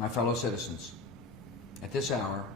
My fellow citizens, at this hour,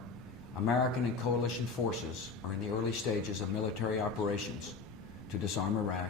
American and coalition forces are in the early stages of military operations to disarm Iraq,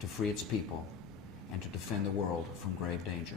to free its people, and to defend the world from grave danger.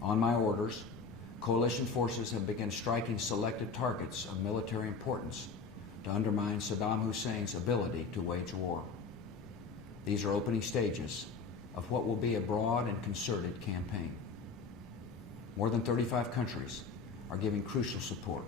On my orders, coalition forces have begun striking selected targets of military importance to undermine Saddam Hussein's ability to wage war. These are opening stages of what will be a broad and concerted campaign. More than 35 countries are giving crucial support,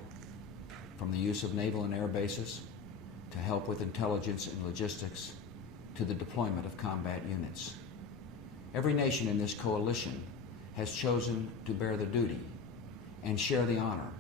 from the use of naval and air bases to help with intelligence and logistics to the deployment of combat units. Every nation in this coalition has chosen to bear the duty and share the honor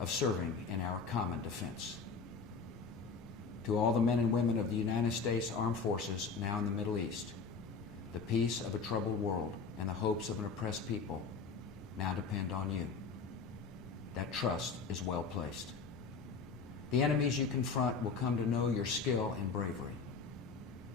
of serving in our common defense. To all the men and women of the United States Armed Forces now in the Middle East, the peace of a troubled world and the hopes of an oppressed people now depend on you. That trust is well placed. The enemies you confront will come to know your skill and bravery.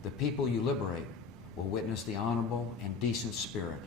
The people you liberate will witness the honorable and decent spirit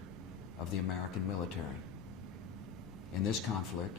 of the American military. In this conflict,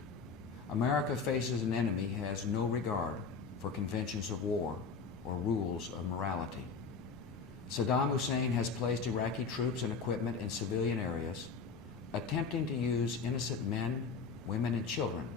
America faces an enemy who has no regard for conventions of war or rules of morality. Saddam Hussein has placed Iraqi troops and equipment in civilian areas, attempting to use innocent men, women, and children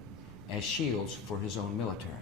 as shields for his own military,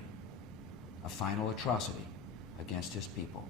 a final atrocity against his people.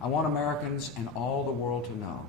I want Americans and all the world to know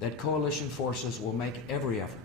that coalition forces will make every effort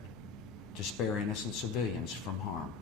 to spare innocent civilians from harm.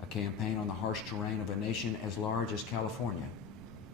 A campaign on the harsh terrain of a nation as large as California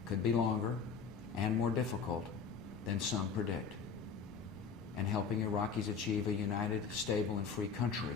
could be longer and more difficult than some predict. And helping Iraqis achieve a united, stable, and free country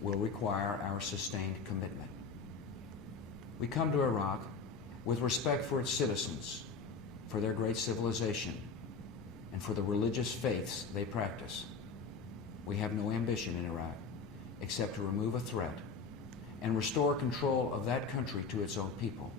will require our sustained commitment. We come to Iraq with respect for its citizens, for their great civilization, and for the religious faiths they practice. We have no ambition in Iraq except to remove a threat and restore control of that country to its own people.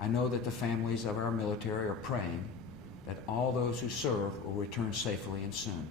I know that the families of our military are praying that all those who serve will return safely and soon.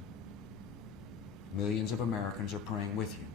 Millions of Americans are praying with you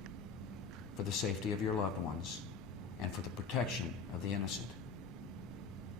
for the safety of your loved ones and for the protection of the innocent.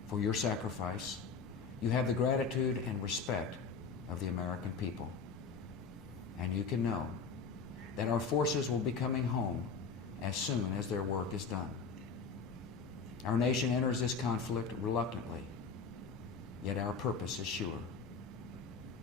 For your sacrifice, you have the gratitude and respect of the American people. And you can know that our forces will be coming home as soon as their work is done. Our nation enters this conflict reluctantly, yet our purpose is sure.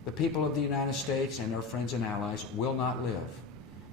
The people of the United States and our friends and allies will not live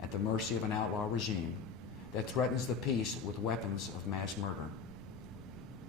at the mercy of an outlaw regime that threatens the peace with weapons of mass murder.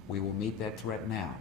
We will meet that threat now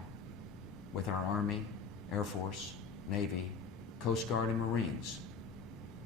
with our Army, Air Force, Navy, Coast Guard, and Marines,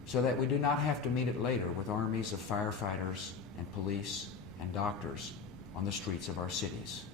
so that we do not have to meet it later with armies of firefighters and police and doctors on the streets of our cities.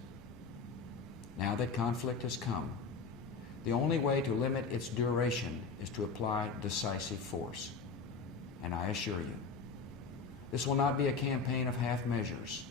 Now that conflict has come, the only way to limit its duration is to apply decisive force. And I assure you, this will not be a campaign of half measures,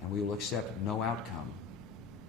and we will accept no outcome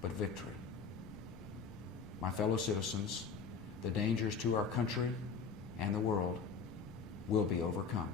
but victory. My fellow citizens, the dangers to our country and the world will be overcome.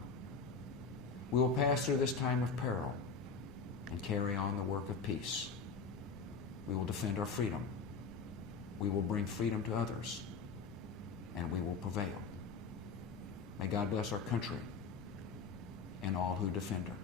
We will pass through this time of peril and carry on the work of peace. We will defend our freedom. We will bring freedom to others, and we will prevail. May God bless our country and all who defend her.